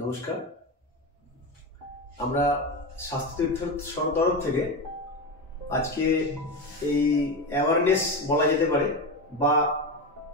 নমস্কার। আমরা স্বাস্থ্যতীর্থের তরফ থেকে আজকে এই অ্যাওয়ারনেস বলা যেতে পারে বা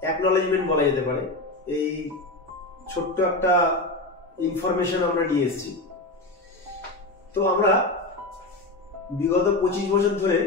অ্যাকনলেজমেন্ট বলা যেতে পারে, এই ছোট্ট একটা ইনফরমেশন আমরা নিয়ে এসেছি। তো আমরা বিগত 25 বছর ধরে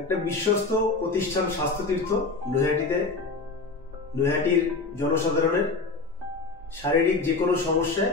একটা বিশ্বস্ত প্রতিষ্ঠান স্বাস্থ্যতীর্থ নৈহাটির জনসাধারণের শারীরিক যে কোনো সমস্যায়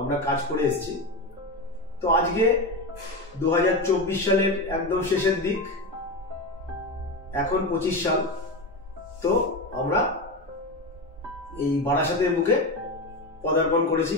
আমরা কাজ করে এসেছি। তো আজকে 2024 সালের একদম শেষের দিক, এখন 25 সাল। তো আমরা এই বারাসাতের বুকে পদার্পণ করেছি।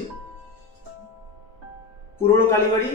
পুরনো কালীবাড়ি,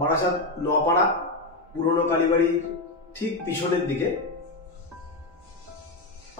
বারাসাত নপাড়া পুরনো কালীবাড়ির ঠিক পিছনের দিকে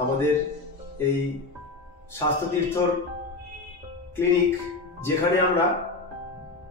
আমাদের এই স্বাস্থ্যতীর্থর ক্লিনিক, যেখানে আমরা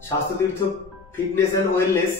স্বাস্থ্যতীর্থ ফিটনেস অ্যান্ড ওয়েলনেস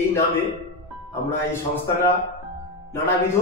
এই নামে আমরা এই সংস্থাটা নানাবিধ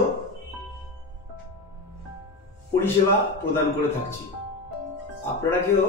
পরিষেবা প্রদান করে থাকছি। আপনারা কেউ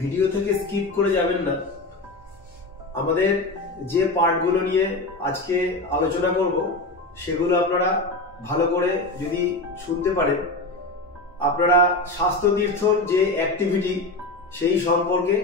ভিডিও থেকে স্কিপ করে যাবেন না। আমাদের যে পার্টগুলো নিয়ে আজকে আলোচনা করব সেগুলো আপনারা ভালো করে যদি শুনতে পারেন, আপনারা স্বাস্থ্যতীর্থর যে অ্যাক্টিভিটি সেই সম্পর্কে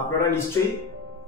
আপনারা নিশ্চয়ই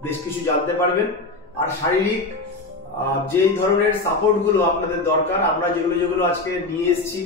বেশ কিছু জানতে পারবেন। আর শারীরিক যেই ধরনের সাপোর্টগুলো আপনাদের দরকার, আমরা যেগুলো আজকে নিয়ে এসেছি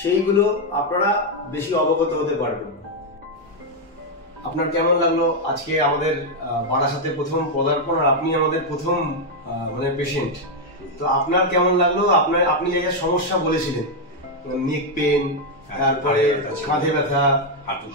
সেইগুলো আপনারা বেশি অবগত হতে পারবেন। আপনার কেমন লাগলো আজকে আমাদের বারাসাতে প্রথম পদার্পণ, আর আপনি আমাদের প্রথম পেশেন্ট? তো আপনার কেমন লাগলো? আপনি যা সমস্যা বলেছিলেন, নেক পেন, তারপরে কাঁধে ব্যথা,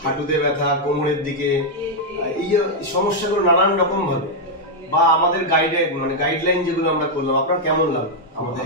হাঁটুতে ব্যথা, কোমরের দিকে, এই যে সমস্যাগুলো নানান রকম ভাবে বা আমাদের গাইডলাইন যেগুলো আমরা করলাম, আপনার কেমন লাগলো আমাদের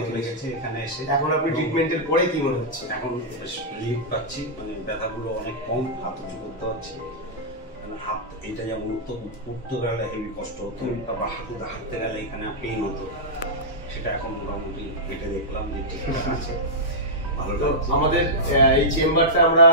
এখানে এসে? এখন আপনি ট্রিটমেন্টের পরে কি মনে হচ্ছে? এখন রিলিফ পাচ্ছি, ব্যথাগুলো অনেক কম, হাত উঁচু করতে পারছি। হাত এটা যেমন উঠতে গেলে হেভি কষ্ট হতো, তারপর হাঁটতে গেলে এখানে পেইন হতো, সেটা এখন মোটামুটি হেঁটে দেখলাম যে ঠিকঠাক আছে। তো আমাদের এই চেম্বারটা আমরা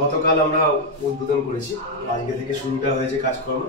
গতকাল আমরা উদ্বোধন করেছি, আজকে থেকে শুরুটা হয়েছে কাজকর্ম।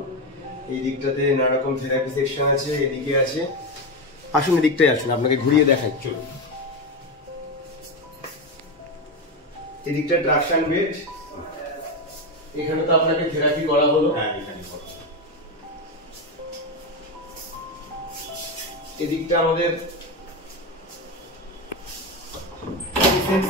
এই দিকটাতে নানা রকম থেরাপি সেকশন আছে, এদিকে আছে। আসুন এদিকটাই আসুন, আপনাকে ঘুরিয়ে দেখাই। চলুন। এদিকটা ট্রাকশন বেড, এখানে তো আপনাকে থেরাপি করা হলো। হ্যাঁ, এখানে করা। এদিকটা আমাদের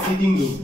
সিটিং রুম,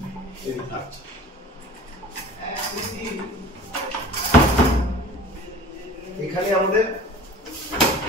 এখানে আমাদের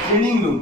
ট্রেনিং রুম।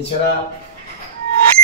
এছাড়া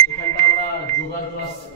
এখানটা আমরা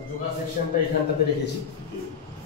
যোগা সেকশনটা এখানটাতে রেখেছি,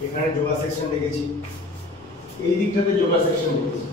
এখানে যোগা সেকশন রেখেছি, এই দিকটাতে যোগা সেকশন রেখেছি,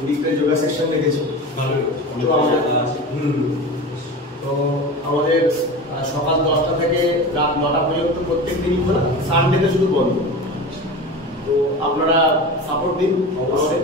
এই দিকটাতে যোগা সেকশন রেখেছি। তো আমাদের সকাল 10টা থেকে রাত 9টা পর্যন্ত প্রত্যেক দিনই খোলা, সানডেতে শুধু বন্ধ। তো আপনারা সাপোর্ট দিন অবশ্যই।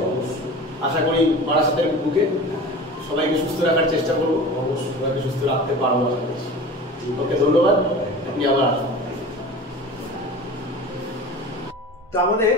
আশা করি বারাসাতের বুকে সবাইকে সুস্থ রাখার চেষ্টা করবো, অবশ্যই সবাইকে সুস্থ রাখতে পারবো। ওকে, ধন্যবাদ। আপনি আবার আসুন। তো আমাদের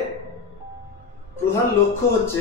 প্রধান লক্ষ্য হচ্ছে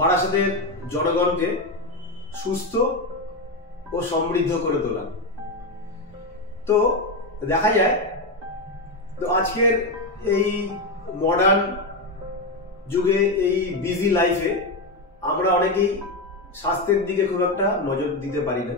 বারাসাতের জনগণকে সুস্থ ও সমৃদ্ধ করে তোলা। তো দেখা যায়, তো আজকের এই মডার্ন যুগে, এই বিজি লাইফে আমরা অনেকেই স্বাস্থ্যের দিকে খুব একটা নজর দিতে পারি না।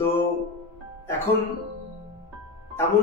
তো এখন এমন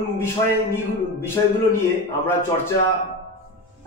বিষয়গুলো নিয়ে আমরা চর্চা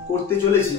করতে চলেছি,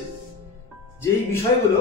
যেই বিষয়গুলো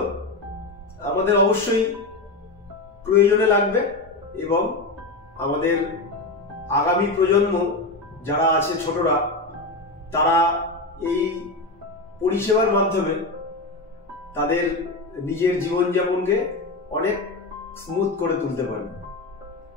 আমাদের অবশ্যই প্রয়োজনে লাগবে এবং আমাদের আগামী প্রজন্ম যারা আছে, ছোটরা, তারা এই পরিষেবার মাধ্যমে তাদের নিজের জীবনযাপনকে অনেক স্মুথ করে তুলতে পারবে।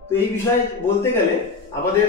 তো এই বিষয়ে বলতে গেলে আমাদের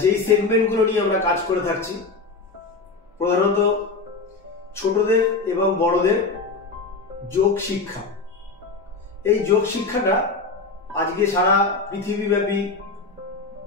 যেই সেগমেন্টগুলো নিয়ে আমরা কাজ করে থাকছি, প্রধানত ছোটদের এবং বড়দের যোগ শিক্ষা। এই যোগ শিক্ষাটা আজকে সারা পৃথিবীব্যাপী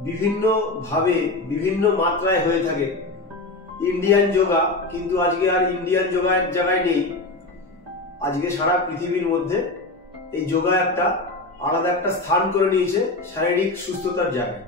বিভিন্নভাবে বিভিন্ন মাত্রায় হয়ে থাকে। ইন্ডিয়ান যোগা কিন্তু আজকে আর ইন্ডিয়ান যোগার জায়গায় নেই। আজকে সারা পৃথিবীর মধ্যে এই যোগা একটা আলাদা একটা স্থান করে নিয়েছে শারীরিক সুস্থতার জায়গায়।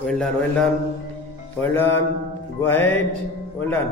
Well done, well done, well done, go head, well done.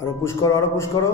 আরো পুশ করো, আরো পুশ করো।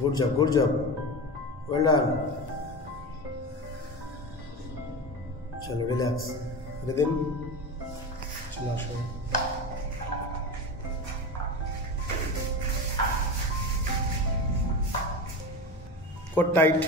Good job, good job, well done. चलो रिलैक्स, रिदम, चलो शो। Core tight,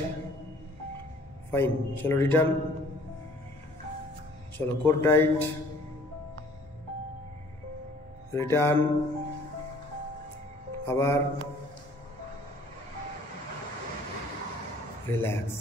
fine. चलो रिटर्न, चलो कोट टाइट, रिटर्न, आबार रिलैक्स।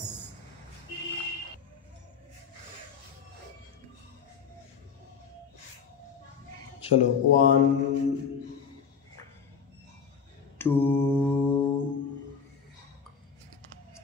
चलो 1 2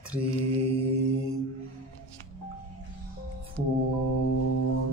3 4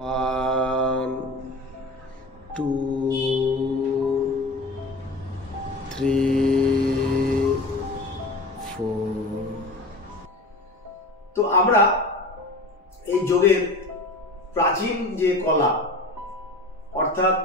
1 2 3 4। তো আমরা এই যোগের প্রাচীন যে কলা অর্থাৎ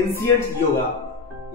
এনসিয়েন্ট যোগা,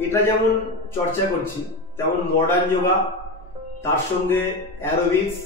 এটা যেমন চর্চা করছি, তেমন মডার্ন যোগা, তার সঙ্গে অ্যারোবিক্স,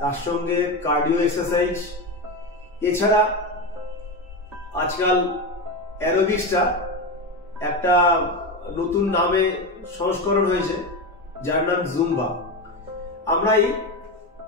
তার সঙ্গে কার্ডিও এক্সারসাইজ। এছাড়া আজকাল অ্যারোবিক্সটা একটা নতুন নামে সংস্করণ হয়েছে, যার নাম জুম্বা। আমরা এই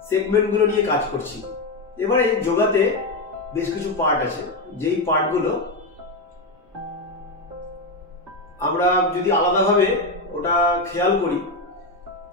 সেগমেন্টগুলো নিয়ে কাজ করছি। এবারে যোগাতে বেশ কিছু পার্ট আছে, যেই পার্টগুলো আমরা যদি আলাদাভাবে ওটা খেয়াল করি,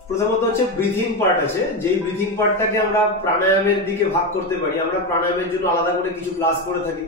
প্রথমত হচ্ছে ব্রিথিং পার্ট আছে, যেই ব্রিথিং পার্টটাকে আমরা প্রাণায়ামের দিকে ভাগ করতে পারি। আমরা প্রাণায়ামের জন্য আলাদা করে কিছু ক্লাস করে থাকি,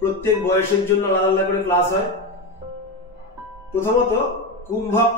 প্রত্যেক বয়সের জন্য আলাদা আলাদা করে ক্লাস হয়। প্রথমত কুম্ভক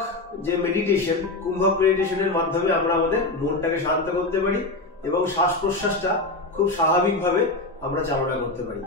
যে মেডিটেশন, কুম্ভক মেডিটেশনের মাধ্যমে আমরা আমাদের মনটাকে শান্ত করতে পারি এবং শ্বাস প্রশ্বাসটা খুব স্বাভাবিকভাবে আমরা চালনা করতে পারি।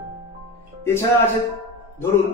এছাড়া আছে ধরুন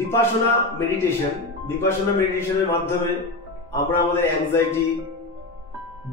বিপাশনা মেডিটেশন। বিপাশনা মেডিটেশনের মাধ্যমে আমরা আমাদের অ্যাংজাইটি,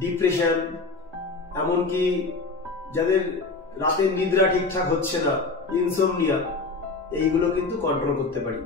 ডিপ্রেশন, এমনকি যাদের রাতের নিদ্রা ঠিকঠাক হচ্ছে না, ইনসোমনিয়া, এইগুলো কিন্তু কন্ট্রোল করতে পারি।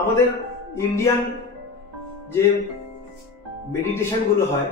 আমাদের ইন্ডিয়ান যে মেডিটেশন গুলো হয়,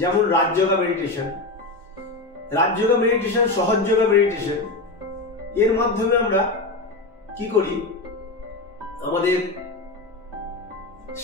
যেমন রাজযোগা মেডিটেশন, রাজযোগা মেডিটেশন, সহজ যোগা মেডিটেশন, এর মাধ্যমে আমরা কি করি, আমাদের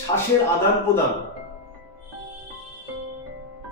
শ্বাসের আদান প্রদান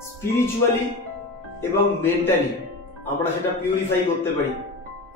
স্পিরিচুয়ালি এবং মেন্টালি আমরা সেটা পিউরিফাই করতে পারি।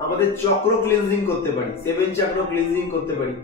আমাদের চক্র ক্লিনজিং করতে পারি, 7 চক্র ক্লিনজিং করতে পারি।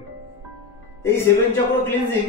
এই 7 চক্র ক্লিনজিং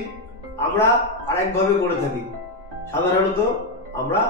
আমরা আরেকভাবে করে থাকি, সাধারণত আমরা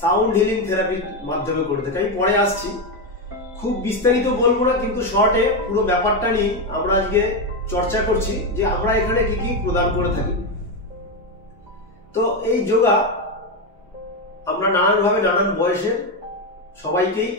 সাউন্ড হিলিং থেরাপির মাধ্যমে করে থাকি। আমি পরে আসছি, খুব বিস্তারিত বলবো না, কিন্তু শর্টে পুরো ব্যাপারটা নিয়ে আমরা আজকে চর্চা করছি যে আমরা এখানে কি কি প্রদান করে থাকি। তো এই যোগা আমরা নানানভাবে নানান বয়সে সবাইকেই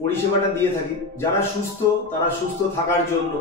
পরিষেবাটা দিয়ে থাকি। যারা সুস্থ তারা সুস্থ থাকার জন্য,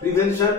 প্রিভেনশন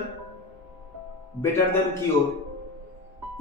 বেটার দ্যান কিওর,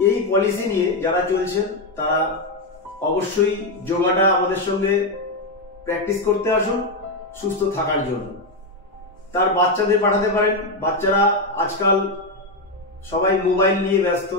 এই পলিসি নিয়ে যারা চলছেন তারা অবশ্যই যোগাটা আমাদের সঙ্গে প্র্যাকটিস করতে আসুন সুস্থ থাকার জন্য। তার বাচ্চাদের পাঠাতে পারেন। বাচ্চারা আজকাল সবাই মোবাইল নিয়ে ব্যস্ত,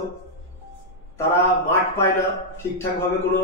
তারা মাঠ পায় না, ঠিকঠাক ভাবে কোনো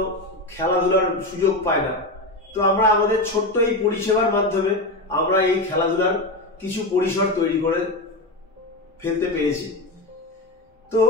খেলাধুলার সুযোগ পায় না। তো আমরা আমাদের ছোট্ট এই পরিষেবার মাধ্যমে আমরা এই খেলাধুলার কিছু পরিসর তৈরি করে ফেলতে পেরেছি। তো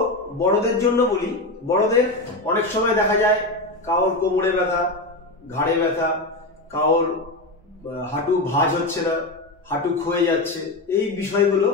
বড়দের জন্য বলি, বড়দের অনেক সময় দেখা যায় কারোর কোমরে ব্যথা, ঘাড়ে ব্যথা, কারোর হাঁটু ভাঁজ হচ্ছে না, হাঁটু ক্ষয়ে যাচ্ছে, এই বিষয়গুলো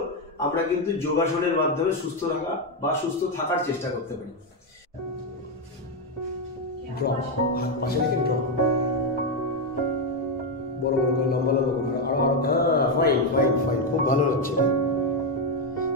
আমরা কিন্তু যোগাসনের মাধ্যমে সুস্থ রাখা বা সুস্থ থাকার চেষ্টা করতে পারি। হাত পাশে রেখে ড্র, বড় বড় করে লম্বা লম্বা করে ফাইন ফাইন ফাইন, খুব ভালো হচ্ছে।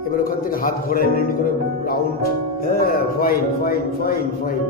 এবার ওখান থেকে হাত ঘোরা এমনি করে রাউন্ড, হ্যাঁ ফাইন ফাইন ফাইন ফাইন।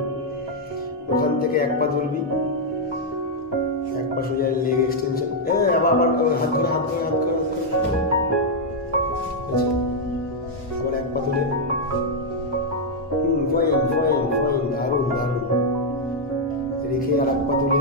ওখান থেকে এক পা তুলবি, এক পা সোজা লেগ এক্সটেনশন, হ্যাঁ আবার আবার হাত ধরে হাত ধরে হাত ধরে আচ্ছা, আবার এক পা তুলে, ফাইন ফাইন ফাইন, দারুণ দারুণ। রেখে আর এক পা তুলে,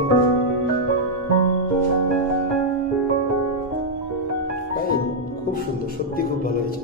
ফাইন, খুব সুন্দর, সত্যি খুব ভালো হয়েছে।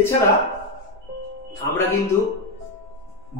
এছাড়া আমরা কিন্তু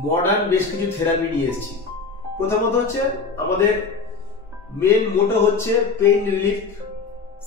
মডার্ন বেশ কিছু থেরাপি নিয়ে এসেছি। প্রথমত হচ্ছে আমাদের মেন মোটো হচ্ছে পেইন রিলিফ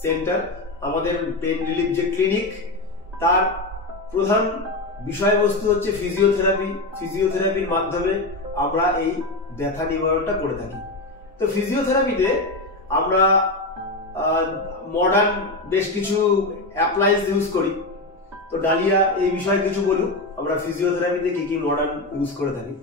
সেন্টার, আমাদের পেইন রিলিফ যে ক্লিনিক, তার প্রধান বিষয়বস্তু হচ্ছে ফিজিওথেরাপি। ফিজিওথেরাপির মাধ্যমে আমরা এই ব্যথা নিবারণটা করে থাকি। তো ফিজিওথেরাপিতে আমরা মডার্ন বেশ কিছু অ্যাপ্লায়েন্স ইউজ করি। তো ডালিয়া এই বিষয়ে কিছু বলুক, আমরা ফিজিওথেরাপিতে কি কি মডার্ন ইউজ করে থাকি।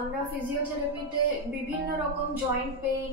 আমরা ফিজিওথেরাপিতে বিভিন্ন রকম জয়েন্ট পেইন,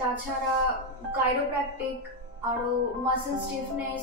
তাছাড়া কাইরোপ্র্যাকটিক, আরো muscle stiffness,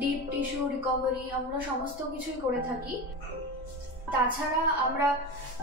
deep tissue recovery, আমরা সমস্ত কিছুই করে থাকি। তাছাড়া আমরা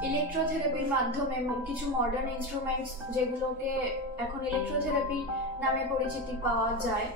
ইলেকট্রোথেরাপির মাধ্যমে কিছু মডার্ন ইনস্ট্রুমেন্টস, যেগুলোকে এখন ইলেকট্রোথেরাপি নামে পরিচিতি পাওয়া যায়,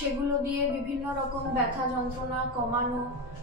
সেগুলো দিয়ে বিভিন্ন রকম ব্যথা যন্ত্রণা কমানো,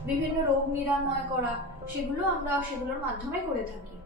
বিভিন্ন রোগ নিরাময় করা, সেগুলোর মাধ্যমে করে থাকি।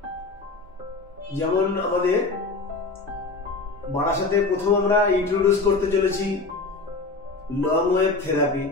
যেমন আমাদের বারাসাতে প্রথম আমরা ইন্ট্রোডিউস করতে চলেছি লং ওয়েভ থেরাপি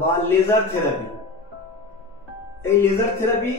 বা লেজার থেরাপি। এই লেজার থেরাপি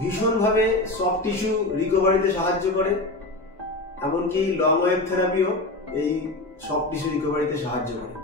ভীষণভাবে সফট টিস্যু রিকভারিতে সাহায্য করে, এমনকি লং ওয়েভ থেরাপিও এই সফট টিস্যু রিকভারিতে সাহায্য করে।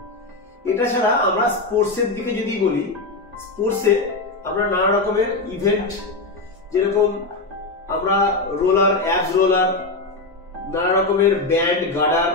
এটা ছাড়া আমরা স্পোর্টসের দিকে যদি বলি, স্পোর্টসে আমরা নানা রকমের ইভেন্ট, যেরকম আমরা রোলার, অ্যাবস রোলার, নানা রকমের ব্যান্ড, গার্ডার,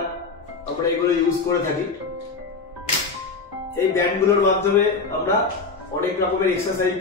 আমরা এগুলো ইউজ করে থাকি। এই ব্যান্ডগুলোর মাধ্যমে আমরা অনেক রকমের এক্সারসাইজ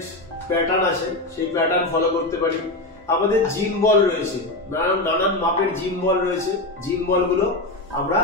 প্যাটার্ন আছে, সেই প্যাটার্ন ফলো করতে পারি। আমাদের জিম বল রয়েছে, নানান মাপের জিম বল রয়েছে। জিম বলগুলো আমরা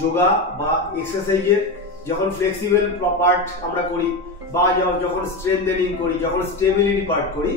যোগা বা এক্সারসাইজের যখন ফ্লেক্সিবল পার্ট আমরা করি, বা যখন স্ট্রেংথেনিং করি, যখন স্টেবিলিটি পার্ট করি,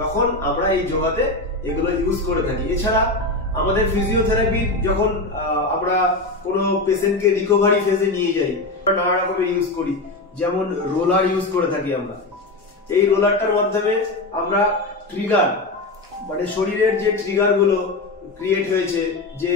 তখন আমরা এই যোগাতে এগুলো ইউজ করে থাকি। এছাড়া আমাদের ফিজিওথেরাপি যখন আমরা কোনো পেশেন্টকে রিকভারি ফেজে নিয়ে যাই, নানা রকমের ইউজ করি। যেমন রোলার ইউজ করে থাকি আমরা। এই রোলারটার মাধ্যমে আমরা ট্রিগার, মানে শরীরের যে ট্রিগার গুলো ক্রিয়েট হয়েছে, যে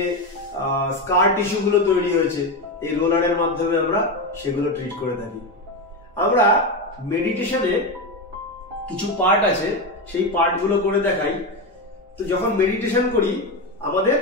স্কার টিস্যু গুলো তৈরি হয়েছে, এই রোলারের মাধ্যমে আমরা সেগুলো ট্রিট করে থাকি। আমরা মেডিটেশনে কিছু পার্ট আছে, সেই পার্টগুলো করে দেখাই। তো যখন মেডিটেশন করি, আমাদের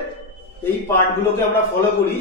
এই পার্টগুলোকে আমরা ফলো করি,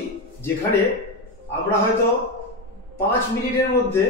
যেখানে আমরা হয়তো 5 মিনিটের মধ্যে,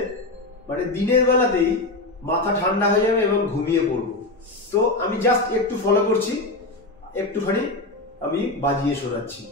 মানে দিনের বেলাতেই মাথা ঠান্ডা হয়ে যাবে এবং ঘুমিয়ে পড়ব। তো আমি জাস্ট একটু ফলো করছি, একটুখানি আমি বাজিয়ে শোনাচ্ছি।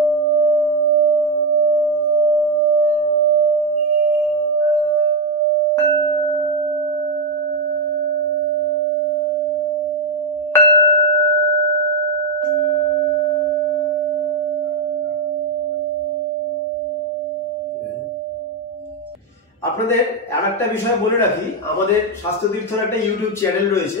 আপনাদের আর একটা বিষয় বলে রাখি, আমাদের স্বাস্থ্য তীর্থর একটা ইউটিউব চ্যানেল রয়েছে।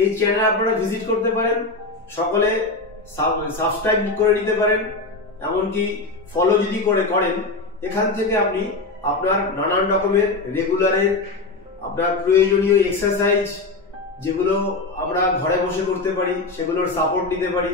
এই চ্যানেল আপনারা ভিজিট করতে পারেন, সকলে সাবস্ক্রাইব করে নিতে পারেন, এমনকি ফলো যদি করেন, এখান থেকে আপনি আপনার নানান রকমের রেগুলারের আপনার প্রয়োজনীয় এক্সারসাইজ যেগুলো আমরা ঘরে বসে করতে পারি, সেগুলোর সাপোর্ট নিতে পারি।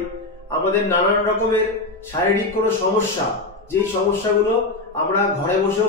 আমাদের নানান রকমের শারীরিক কোনো সমস্যা, যেই সমস্যাগুলো আমরা ঘরে বসেও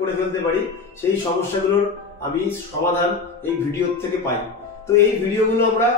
করে ফেলতে পারি, সেই সমস্যাগুলোর আমি সমাধান এই ভিডিও থেকে পাই। তো এই ভিডিওগুলো আমরা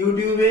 ইউটিউবে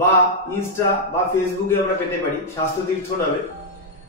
বা ইনস্টা বা ফেসবুকে আমরা পেতে পারি স্বাস্থ্যতীর্থ নামে।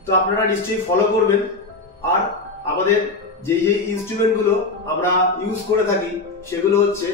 তো আপনারা নিশ্চয়ই ফলো করবেন। আর আমাদের যে যে ইনস্ট্রুমেন্টগুলো আমরা ইউজ করে থাকি সেগুলো হচ্ছে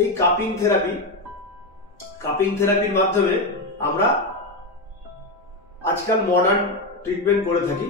এই কাপিং থেরাপি। কাপিং থেরাপির মাধ্যমে আমরা আজকাল মডার্ন ট্রিটমেন্ট করে থাকি।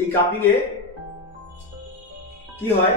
এই কাপিং এ কি হয়,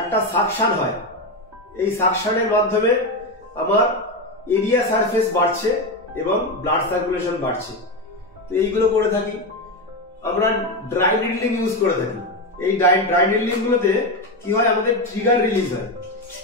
একটা সাকশন হয়। এই সাকশনের মাধ্যমে আমার এরিয়া সারফেস বাড়ছে এবং ব্লাড সার্কুলেশন বাড়ছে। তো এইগুলো করে থাকি। আমরা ড্রাই নিডলিং ইউজ করে থাকি। এই ড্রাই নিডলিং গুলোতে কি হয়, আমাদের ট্রিগার রিলিজ হয়।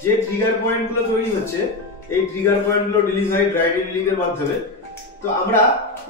যে ট্রিগার পয়েন্ট গুলো তৈরি হচ্ছে, এই ট্রিগার পয়েন্ট গুলো রিলিজ হয় ড্রাই নিডলিং এর মাধ্যমে। তো আমরা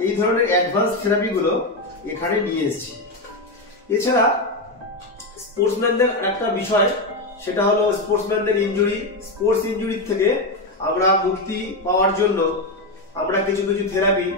এই ধরনের অ্যাডভান্স থেরাপি গুলো এখানে নিয়ে এসেছি। এছাড়া স্পোর্টসম্যানদের একটা বিষয়, সেটা হলো স্পোর্টসম্যানদের ইনজুরি। স্পোর্টস ইনজুরি থেকে আমরা মুক্তি পাওয়ার জন্য আমরা কিছু কিছু থেরাপি,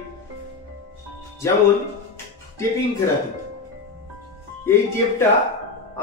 যেমন টেপিং থেরাপি। এই টেপটা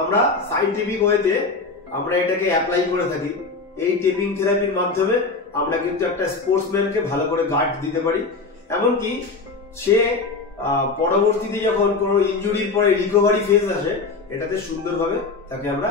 আমরা সাইন্টিফিক ওয়েতে আমরা এটাকে অ্যাপ্লাই করে থাকি। এই টেপিং থেরাপির মাধ্যমে আমরা কিন্তু একটা স্পোর্টসম্যানকে ভালো করে গার্ড দিতে পারি। এমনকি সে পরবর্তীতে যখন কোনো ইনজুরির পরে রিকভারি ফেজ আসে, এটাতে সুন্দরভাবে তাকে আমরা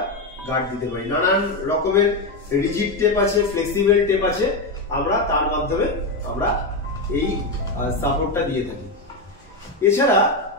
গার্ড দিতে পারি। নানান রকমের রিজিড টেপ আছে, ফ্লেক্সিবল টেপ আছে, আমরা তার মাধ্যমে আমরা এই সাপোর্টটা দিয়ে থাকি। এছাড়া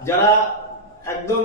যারা একদম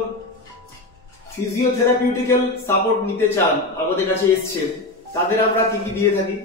ফিজিওথেরাপিউটিক্যাল সাপোর্ট নিতে চান, আমাদের কাছে এসছেন, তাদের আমরা কি কি দিয়ে থাকি?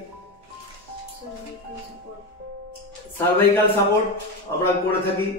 সার্ভাইকাল সাপোর্ট আমরা করে থাকি,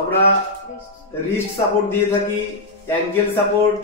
আমরা রিস্ট সাপোর্ট দিয়ে থাকি, অ্যাঙ্কেল সাপোর্ট,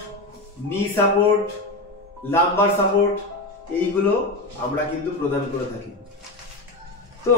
নি সাপোর্ট, লাম্বার সাপোর্ট, এইগুলো আমরা কিন্তু প্রদান করে থাকি। তো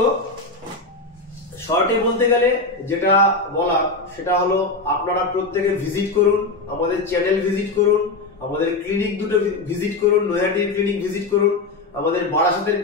শর্টে বলতে গেলে যেটা বলা, সেটা হলো আপনারা প্রত্যেকে ভিজিট করুন, আমাদের চ্যানেল ভিজিট করুন, আমাদের ক্লিনিক দুটো ভিজিট করুন, নৈহাটির ক্লিনিক ভিজিট করুন, আমাদের বারাসাতের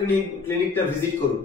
ক্লিনিকটা ভিজিট করুন।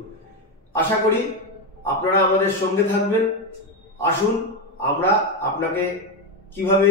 আশা করি আপনারা আমাদের সঙ্গে থাকবেন। আসুন, আমরা আপনাকে কিভাবে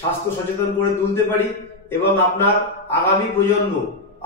স্বাস্থ্য সচেতন করে তুলতে পারি এবং আপনার আগামী প্রজন্ম,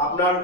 আপনার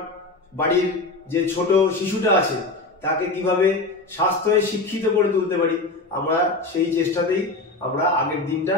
বাড়ির যে ছোট শিশুটা আছে, তাকে কিভাবে স্বাস্থ্যে শিক্ষিত করে তুলতে পারি, আমরা সেই চেষ্টাতেই আমরা আগের দিনটা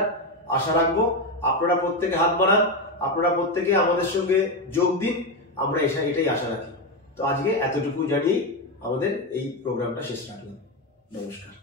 আশা রাখবো। আপনারা প্রত্যেকে হাত বাড়ান, আপনারা প্রত্যেকে আমাদের সঙ্গে যোগ দিন, আমরা এটাই আশা রাখি। তো আজকে এতটুকু জানিয়েই আমাদের এই প্রোগ্রামটা শেষ রাখলাম। নমস্কার।